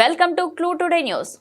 Welcome to clue today news.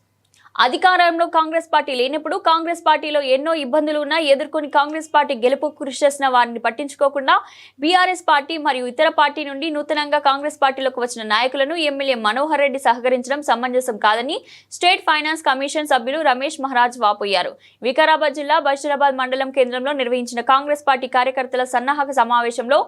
అధికారంలో Congress party లేనప్పుడు కాంగ్రెస్ పార్టీలో ఎన్నో ఇబ్బందులు ఉన్నా ఎదుర్కొని కాంగ్రెస్ పార్టీ గెలుపు కృషి చేసిన వారిని పట్టించుకోకుండా బీఆర్ఎస్ పార్టీ మరియు ఇతర పార్టీ నుండి నూతనంగా కాంగ్రెస్ పార్టీలోకి వచ్చిన నాయకులను ఎమ్మెల్యే మనోహర్ రెడ్డి సహకరించడం సమంజసం కాదని స్టేట్ ఫైనాన్స్ కమిషన్ సభ్యులు రమేష్ మహారాజ్ వాపోయారు. వికారాబాద్ జిల్లా బషీరాబాద్ మండలం కేంద్రంలో నిర్వహించిన కాంగ్రెస్ పార్టీ కార్యకర్తల సన్నాహక సమావేశంలో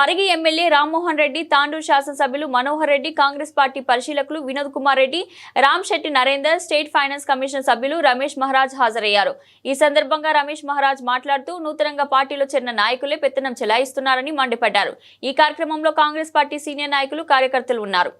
పరిగి ఎమ్మెల్యే రామ్మోహన్ రెడ్డి, తాండూరు శాసనసభ్యులు మనోహర్ రెడ్డి, కాంగ్రెస్ పార్టీ పరిశీలకులు Vinod Kumar Reddy, Ram Shetty Narender, state finance commission సభ్యులు రమేష్ మహారాజ్ హాజరయ్యారు. ఈ సందర్భంగా రమేష్ మహారాజ్ మాట్లాడుతూ నూతనంగా పార్టీలో చేరిన నాయకులే పెత్తనం చెలాయిస్తున్నారని మండిపడ్డారు. ఈ కార్యక్రమంలో కాంగ్రెస్ పార్టీ సీనియర్ నాయకులు, కార్యకర్తలు ఉన్నారు.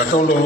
గతంలో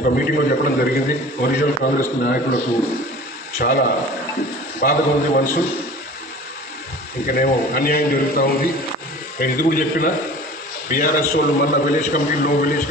ఒక మీటింగ్లో చెప్పడం జరిగింది, ఒరిజినల్ కాంగ్రెస్ నాయకులకు చాలా బాధగా ఉంది మనసు, ఇంకనేమో అన్యాయం జరుగుతూ ఉంది. నేను ఇది కూడా చెప్పిన, బీఆర్ఎస్ వాళ్ళు మళ్ళీ విలేజ్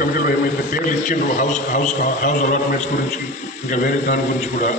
కమిటీలో ఏమైతే పేర్లు ఇచ్చిండ్రో హౌస్ అలాట్మెంట్స్ గురించి, ఇంకా వేరే దాని గురించి కూడా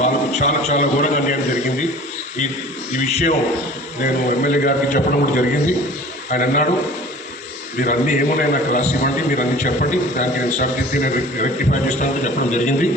వాళ్ళకు చాలా ఘోరంగా అన్యాయం జరిగింది. ఈ విషయం నేను ఎమ్మెల్యే గారికి చెప్పడం కూడా జరిగింది. ఆయన అన్నాడు, మీరు అన్నీ ఏమున్నాయి నాకు రాసి ఇవ్వండి, మీరు అన్నీ చెప్పండి, దానికి నేను సరిదిద్ది నేను రెక్టిఫై చేస్తానని చెప్పడం జరిగింది.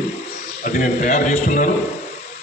అది నేను తయారు చేస్తున్నాను.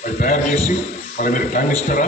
అది తయారు చేసి మళ్ళీ మీరు టైం ఇస్తారా,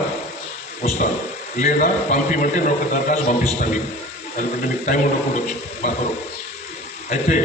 వస్తాను, లేదా పంపిమంటే నేను ఒక దరఖాస్తు పంపిస్తాను. ఎందుకంటే మీకు టైం ఉండకుండా వచ్చు మాకు. అయితే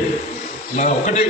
నా ఒకటే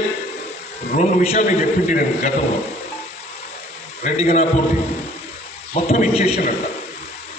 2 విషయాలు నేను చెప్పింది. నేను గతంలో రెడ్డిగా నా పూర్తి మొత్తం ఇచ్చేసానంట,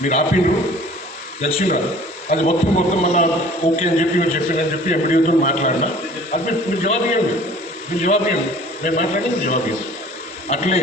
మీరు ఆపిండ్రు తెలిసిండారు. అది మొత్తం మళ్ళీ ఓకే అని చెప్పి మీరు చెప్పిందని చెప్పి ఎంపీడీతో మాట్లాడినా, అది మీరు జవాబు ఇవ్వండి, నేను మాట్లాడి మీరు జవాబు ఇవ్వండి. అట్లే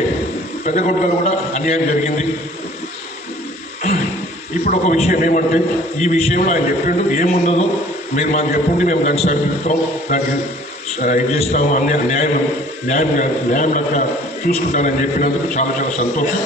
పెద్దగొడ్డలు కూడా అన్యాయం జరిగింది. ఇప్పుడు ఒక విషయం ఏమంటే, ఈ విషయంలో ఆయన చెప్పిండు, ఏమున్నదో మీరు మాకు చెప్పండి, మేము దాన్ని సరిదిద్దుతాం, దానికి ఇది చేస్తాము, న్యాయం లెక్క చూసుకుంటానని చెప్పినందుకు చాలా సంతోషం.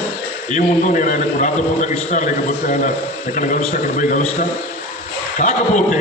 ఏముందో నేను ఆయనకు రాతపూర్వక ఇస్తాను, లేకపోతే ఆయన ఎక్కడ కలుస్తే అక్కడ పోయి కలుస్తాను. కాకపోతే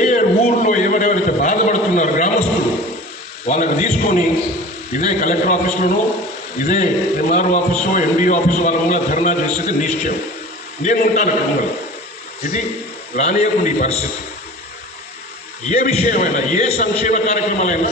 ఏ ఊర్లో ఎవరెవరైతే బాధపడుతున్నారు గ్రామస్తులు, వాళ్ళని తీసుకొని ఇదే కలెక్టర్ ఆఫీస్లోనూ, ఇదే ఎంఆర్ఓ ఆఫీసు, ఎండిఓ ఆఫీసు వాళ్ళ ముందు ధర్నా చేసేది నిశ్చయం. నేను ఉంటాను అక్కడ ముందు. ఇది రానియకుండా ఈ పరిస్థితి. ఏ విషయమైనా, ఏ సంక్షేమ కార్యక్రమాలైనా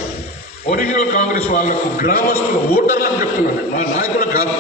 ఒరిజినల్ కాంగ్రెస్ వాళ్లకు, గ్రామస్తుల ఓటర్లకు చెప్తున్నాను, మా నాయకులకు కాదు.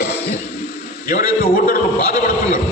ఎవరైతే ఓటర్లు బాధపడుతున్నారు,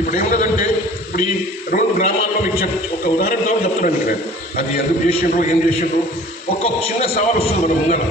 ఇప్పుడు ఏమున్నదంటే, ఇప్పుడు ఈ 2 గ్రామాల్లో మీకు ఒక ఉదాహరణతో చెప్తున్నాను ఇక్కడ. అది ఎందుకు చేసిండ్రు, ఏం చేసిండ్రు, ఒక్కొక్క చిన్న సవాల్ వస్తుంది మనం ముందర.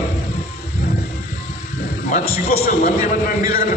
మాకు సిగ్గొస్తుంది, మంది ఏమంటున్నారు, మీ దగ్గర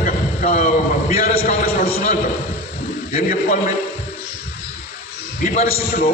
బీఆర్ఎస్ కాంగ్రెస్ నడుస్తున్నా అంటారు. ఏం చెప్పుకోవాలి మేము ఈ పరిస్థితిలో?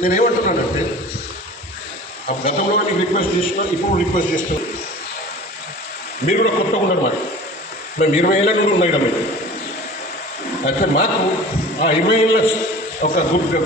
నేను ఏమంటున్నానంటే, గతంలో మీకు రిక్వెస్ట్ చేస్తున్నా, ఇప్పుడు రిక్వెస్ట్ చేస్తున్నాను, మీరు కూడా కొత్తగా ఉన్నారు. మేము 20 ఏళ్ళ నుండి ఉన్నాయి కదా మీకు. అయితే మాకు ఆ 20 ఏళ్ళ ఒక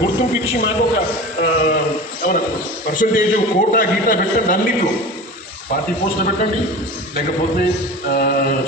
గుర్తింపు ఇచ్చి మాకు ఒక పర్సంటేజ్ కోటా గీటా పెట్టండి. అన్నింటిలో పార్టీ పోస్టులు పెట్టండి, లేకపోతే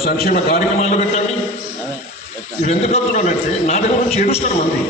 సంక్షేమ కార్యక్రమాలు పెట్టండి. ఇది ఎందుకు అవుతున్నానంటే, నా దగ్గర నుంచి ఏడుస్తారు మంది.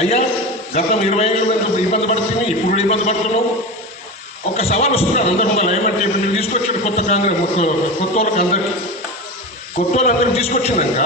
అయ్యా, గతం 20 ఏళ్ళ మంది ఇబ్బంది పడుతుంది, ఇప్పుడు కూడా ఇబ్బంది పడుతున్నాం. ఒక సవాల్ వస్తున్నారు అందరి ముందు. ఏమంటే, ఇప్పుడు మీరు తీసుకొచ్చాడు కొత్త వాళ్ళందరికీ తీసుకొచ్చినాక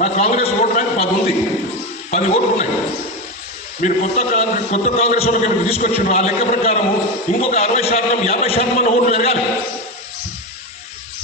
మా కాంగ్రెస్ ఓటు బ్యాంక్ 10 ఉంది, 10 ఓట్లు ఉన్నాయి. మీరు కొత్త కాంగ్రెస్ వాళ్ళకి మీరు తీసుకొచ్చిన ఆ లెక్క ప్రకారము ఇంకొక 60%, 50% మన ఓట్లు పెరగాలి.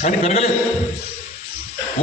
కానీ పెరగలేదు.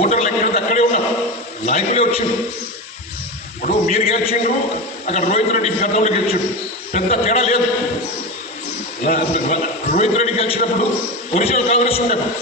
ఓటర్లు ఎక్కడైతే అక్కడే ఉన్నారు, నాయకులే వచ్చిండ్రు. ఇప్పుడు మీరు గెలిచిండ్రు, అక్కడ రోహిత్ రెడ్డి గతంలో గెలిచిండు, పెద్ద తేడా లేదు. రోహిత్ రెడ్డి గెలిచినప్పుడు ఒరిజినల్ కాంగ్రెస్ ఉండేప్పుడు,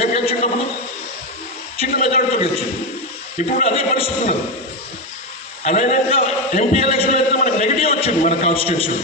ఏం గెలిచినప్పుడు చిన్న మెజారిటీతో గెలిచింది. ఇప్పుడు అదే పరిస్థితి ఉన్నది. అలాగే ఎంపీ ఎలక్షన్ అయితే మనకు నెగిటివ్ వచ్చింది మన కాన్స్టిట్యున్సీ.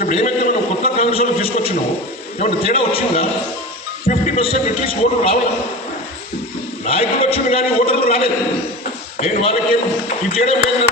ఇప్పుడు ఏమైతే మనం కొత్త కాంగ్రెస్ వాళ్ళు తీసుకొచ్చినామో, ఏమంటే తేడా వచ్చిందా? 50% అట్లీస్ట్ ఓట్లు రావాలి. నాయకులు వచ్చింది కానీ ఓటర్లు రాలేదు. నేను వాళ్ళకి ఇది చేయడం లేదు,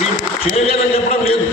నేను చేయలేదని చెప్పడం లేదు,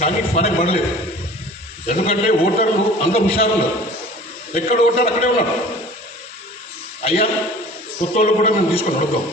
కానీ ఫరక్ పడలేదు. ఎందుకంటే ఓటర్లు అందరూ హుషారున్నారు, ఎక్కడ ఓటర్ అక్కడే ఉన్నారు. అయ్యా, కొత్త వాళ్ళు కూడా మేము తీసుకొని అడుగుతాం,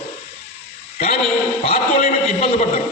కానీ పాత వాళ్ళకి ఇబ్బంది పడ్డారు.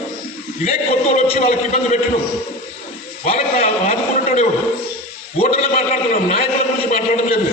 ఇదే కొత్త వాళ్ళు వచ్చి వాళ్ళకి ఇబ్బంది పెట్టడం, వాళ్ళకి ఆదుకున్నట్టు ఎవరు? ఓటర్లు మాట్లాడుతున్నాం, నాయకుల గురించి మాట్లాడడం లేదు.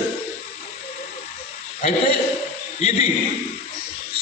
అయితే ఇది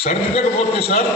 సరిదిద్దకపోతే సార్,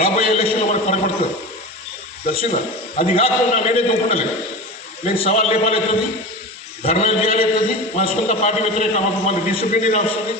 రాబోయే ఎలక్షన్లో మనకు పరపడుతుంది. తెలిసిందా? అది కాకుండా నేనే చూపడలేదు. నేను సవాల్ లేపాలవుతుంది, ధర్నాలు చేయాలవుతుంది, మా సొంత పార్టీ వ్యతిరేక మళ్ళీ డిసిప్లిన్ వస్తుంది.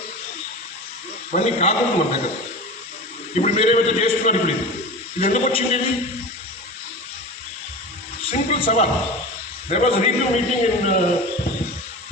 ఇవన్నీ కాకుండా మన దగ్గర ఇప్పుడు మీరేమైతే చేస్తున్నారు, ఇప్పుడు ఇది ఎందుకు వచ్చింది? ఇది సింపుల్ సవాల్. There was review meeting in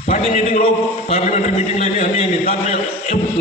party మీటింగ్లో, పార్లమెంటరీ మీటింగ్లో అన్నీ అయ్యింది. దాంట్లో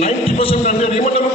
90% అంటే ఏమంటారు,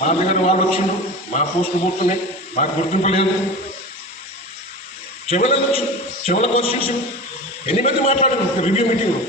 మా దగ్గర వాళ్ళు వచ్చిండ్రు, మా పోస్టులు పోతున్నాయి, మాకు గుర్తింపు లేదు. చెవల కాన్స్టిట్యూషన్ ఎన్ని మంది మాట్లాడారు రివ్యూ మీటింగ్లో?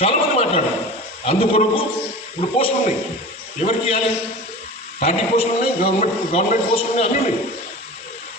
చాలామంది మాట్లాడారు. అందుకొరకు ఇప్పుడు పోస్టులు ఉన్నాయి, ఎవరికి ఇవ్వాలి? పార్టీ పోస్టులు ఉన్నాయి, గవర్నమెంట్ పోస్టులు ఉన్నాయి, అన్నీ ఉన్నాయి.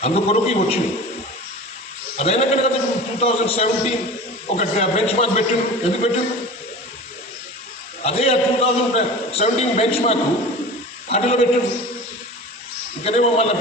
అందుకొరకు ఇవి వచ్చినాయి. అదైనా కానీ కదా 2017 ఒక బెంచ్ మార్క్ పెట్టిండు. ఎందుకు పెట్టిండు? అదే 2017 బెంచ్ మార్క్ పార్టీలో పెట్టిండు. ఇంకనేమో మళ్ళీ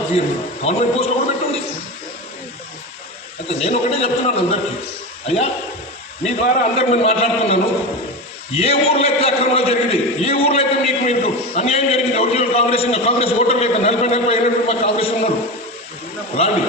గవర్నమెంట్ పోస్టులో కూడా పెట్టుంది. అయితే నేను ఒకటే చెప్తున్నాను అందరికీ, అయ్యా మీ ద్వారా అందరికి నేను మాట్లాడుతున్నాను. ఏ ఊర్లో అయితే అక్రమాలు జరిగింది, ఏ ఊర్లో అయితే మీకు అన్యాయం జరిగింది, ఒరిజినల్ కాంగ్రెస్ ఓటర్ లేక 40-45 మా కాంగ్రెస్ ఉన్నారు, రాండి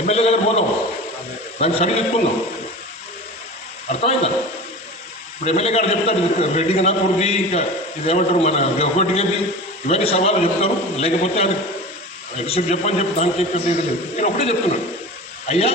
ఎమ్మెల్యే దగ్గర పోదాం, దాన్ని సరి చెప్పుకుందాం. అర్థమైందా? ఇప్పుడు ఎమ్మెల్యే గారు చెప్తాడు, రెడ్డిగా నా కుర్ది, ఇంకా ఇది ఏమంటారు మన ఒకటికి ఇవన్నీ సవాళ్ళు చెప్తారు. లేకపోతే అది ఎక్సెప్ట్ చెప్పని చెప్పి దానికి చెప్పేది లేదు. నేను ఒకటే చెప్తున్నాను, అయ్యా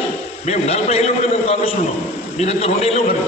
మేము 40 ఏళ్ళు కూడా మేము కాంగ్రెస్లో ఉన్నాం, మీరైతే 2 ఏళ్ళే ఉన్నారు.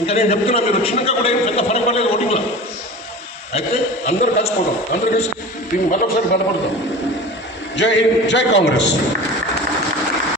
ఇంకా నేను చెప్తున్నా, మీరు వచ్చినాక కూడా ఏం పెద్ద ఫరక్ పడలేదు ఓటింగ్లో. అయితే అందరూ కలిసిపోతాం, అందరూ కలిసి దీన్ని మరొకసారి బలపడతాం. జై హింద్, జై కాంగ్రెస్.